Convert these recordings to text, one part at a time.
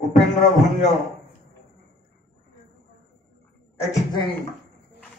उपेन्द्र भंज एथि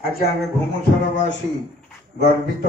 आज आम भूमुसरवासी गर्वित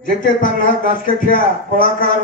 जेते पाला दासकेठिया कलाकार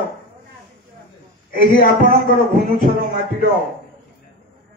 यही आपणकर भूमुसर माटीर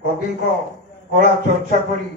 कवि कला चर्चा करी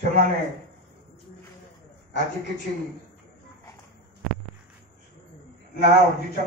से माने आज किछि ना अर्जित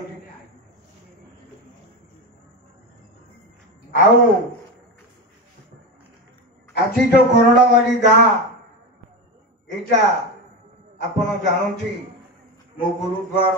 आउ आज जो कोरडावाड़ी गाँ एटा आपण जानती मो गुरुद्वार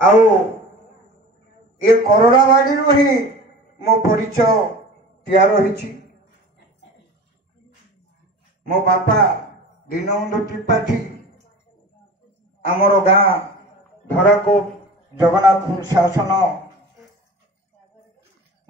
आउ ये कोरडावाड़ी ही मो परिचय तैयार होइछि। मो बापा दीनबंधु त्रिपाठी आमर गाँ धराकोट जगन्नाथपुर शासन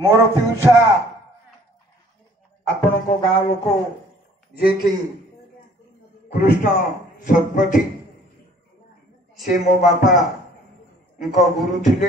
मोर पिउसा आपण को गाँ लोक जे कि कृष्ण सतपथी से मो बापा उनको गुरु थिले।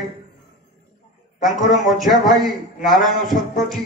तांकर मझिया भाई नारायण सतपथी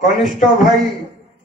कनिष्ठ भाई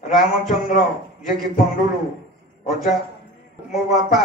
रामचंद्र जे कि पंडुलु अजा। मो बापा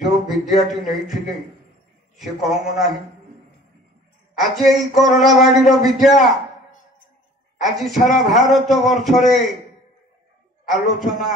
जो विद्याटी नहीं थिले से कम नाही। आज यही कोरडावाड़ी विद्या आज सारा भारत वर्ष रे आलोचना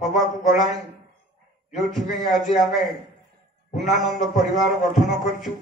हवा को गलानी जो आज आम पूर्णानंद परिवार गठन करछु।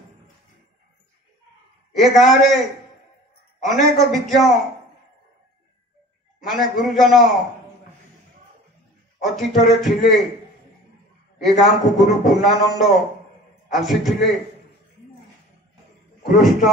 ए गाँव रे अनेक विज्ञ माने गुरुजन अतीत रे थिले। ए गाँव को गुरु पूर्णानंद आसीथिले। कृष्ण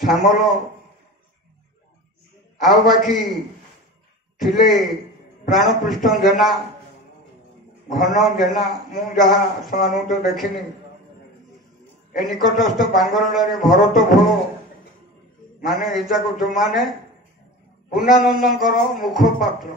श्यामल आउ बाकी थिले प्राणकृष्ण जेना घन जेना मु जहा से तो देखनी। ए निकटस्थ बांगरड़े भरत भो माने एजाक जो माने पूर्णानंदर मुखपात्र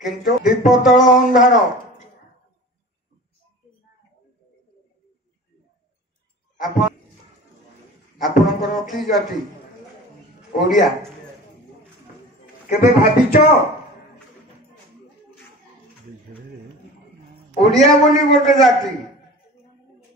किंतु दीपतल अंधार आपणकर कि जाति ओडिया केबे भाविच ओडिया बोली गोटे जाति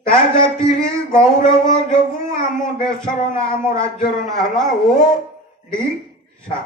ता जाति गौरव जोगु आम देशर ना आम राज्यर ना हला ओडिशा।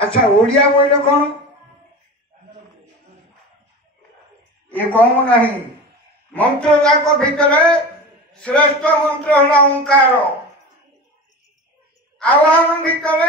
अच्छा ओडिया बोले कौन ये कौन नहीं मंत्र जाक भितर श्रेष्ठ मंत्र हला ओंकार आह्वान भितर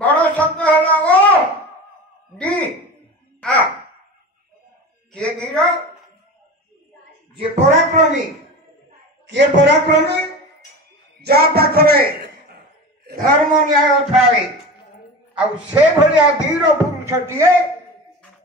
बड़ शब्द हला ओ डी आ किए वीर जे पराक्रमी किए पराक्रमी जा पाखरे धर्म न्याय थाए आउ से भलिया वीर पुरुषटीए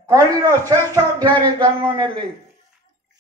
कलिर शेष अध्याय जन्म नेले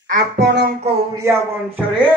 आपणक ओडिया वंश रे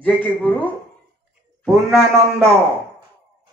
जे कि गुरु पूर्णानंद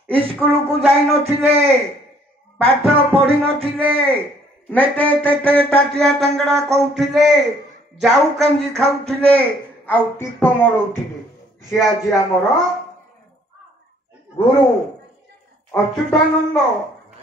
स्कूल को जाई नथिले पाठ पढ़ी नथिले मेते तेते ताटिया टंगड़ा कहउथिले जाऊ कंजी खाउथिले आउ टीप मरउथिले से आज आमर गुरु अच्युतानंद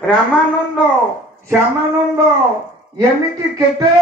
रामानंद श्यामानंद एमिति केते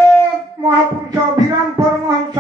महापुरुष अभिराम परमहंस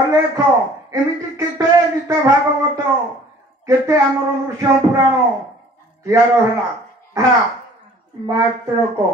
अलेख एमिति केते गीत भागवत केते आमर नृसिंह पुराण तैयार है मात्र को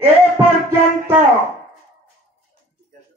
ए पर्यंत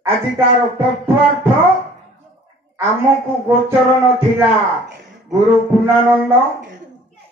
आजिकार तत्वार्थ आमको गोचर नथिला। गुरु पूर्णानंद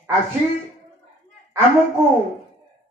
आसी आमको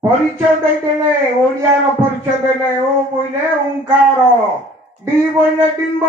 परिचय देदेले ओडियार परिचय देले। ओ बोले ओंकार बी बोले बिंब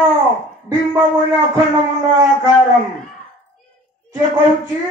बिंब बोले अखंड मंडलाकारम के कहूची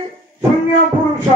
शून्य पुरुष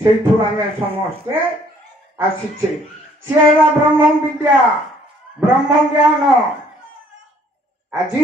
से आम समस्ते आसीचे सी ब्रह्म विद्या ब्रह्म ज्ञान आज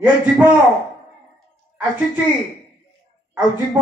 ये जीव आसीची आ जीव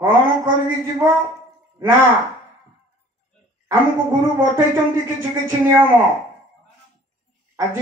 कौन करी जीव ना आमको गुरु बतई किछि किछि नियम। आज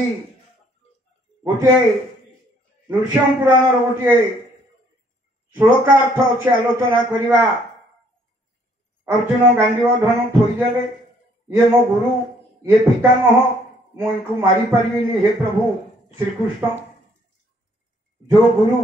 गोटे नृसिंह पुराण गोटे श्लोकार्थ अच्छे आलोचना करवा। अर्जुन गांडीव धनु थोईदेले, ये मो गुरु, ये पितामह, मुझे मारी पारिनी। हे प्रभु श्रीकृष्ण, जो गुरु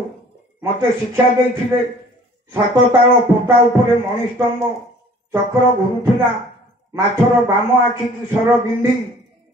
मते शिक्षा देथिले, सातताल पोटा उपरे मणिस्तंभ चक्र घुरुथिला, माथर बाम आखि की सर बिंदी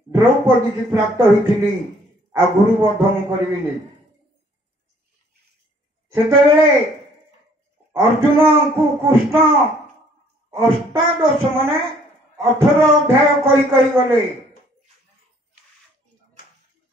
द्रौपदी की प्राप्त होइथिली, आ गुरु बधम करिबिनी। सेतेबेले अर्जुन को कृष्ण अष्टादश माने 18 अध्याय कही कही गले।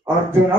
अर्जुन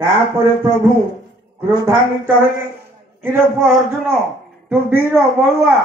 तापरे प्रभु क्रोधान्वित हेले, किरे अर्जुन तू वीर बलुआ,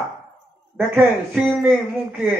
देखे सीमी मुखिए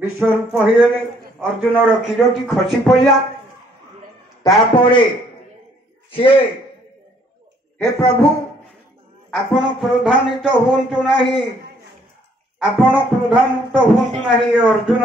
विश्वरूप होइले। अर्जुन क्षीरटी खसी पड़ा। तापरे सी हे प्रभु आपण क्रोधान्वित हुंतु नहीं, आपण क्रोधान्वित हुंतु नहीं। अर्जुन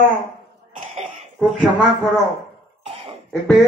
को क्षमा कर, एबे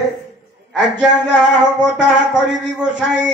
आज्ञा जहा हम ताहा करिबी गोसाई।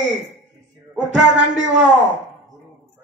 उठा गांडीव,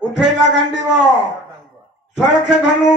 उठेला गांडीव, सड़खे धनु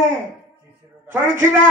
सड़खिला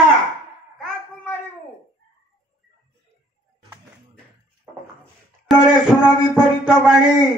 काकु मारिबु। रे सुन विपरीत बाणी,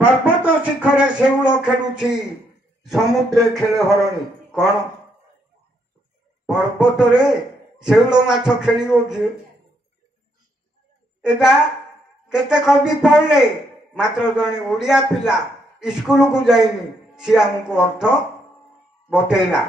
पर्वत शिखरे शेउल खेलुची, समुद्र खेले हरणी। कौन पर्वत रे शेउल माछ खेलिबो कि? एटा केते कवि पढ़ले, मात्र जने ओडिया पिला स्कूल को जाइनी, सी हमको अर्थ बतेला।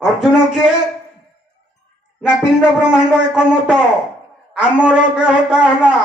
अर्जुन किए ना पिंड ब्रह्मांड एकमत, आमर देहटा हला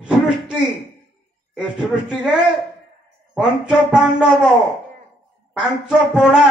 सृष्टि। ए सृष्टि रे पंच पांडव 5 पड़ा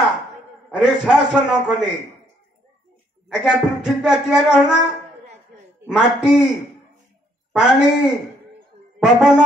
रे शासन कले। आज्ञा पृथ्वी तैयार हला माटी, पानी, पवन,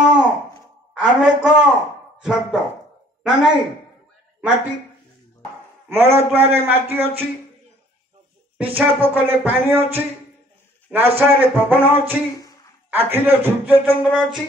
आलोक, शब्द ना नहीं। माटी मल द्वारे माटी अच्छी, पिशाब कले पानी अच्छी, नासारे पवन अच्छी, आखिरे सूर्य चंद्र अच्छी,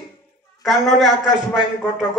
कानरे आकाशवाणी कटक,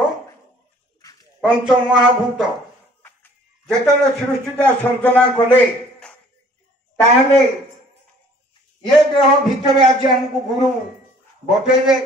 पंच महाभूत। जेतले सृष्टिटा सर्जना कले, ताहले ये देह भितर आज हमको गुरु बतेले।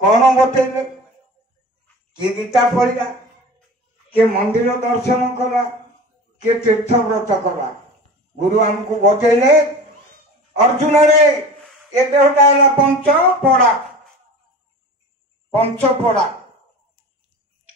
कौन बतेले? किए गीता पढ़ा, किए मंदिर दर्शन कला, किए तीर्थ व्रत कला। गुरु हमको बतेले अर्जुन रे ये देहटा है पंच पड़ा। पंच पड़ा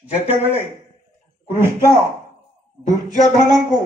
जेते बेले कृष्ण दुर्योधन को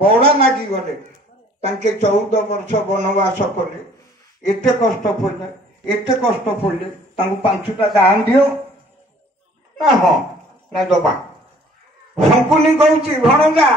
पौड़ा मागी गले, तांके 14 वर्ष वनवास कले, एते कष्ट पड़े, एते कष्ट पड़े, तांको 5टा दान दियो ना। हाँ ना दबा शंकुनी कहूची भणजा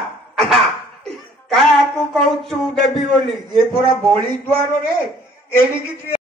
क्या कहूँ देवी बोली, ये पूरा बलि द्वार रे एड़िकी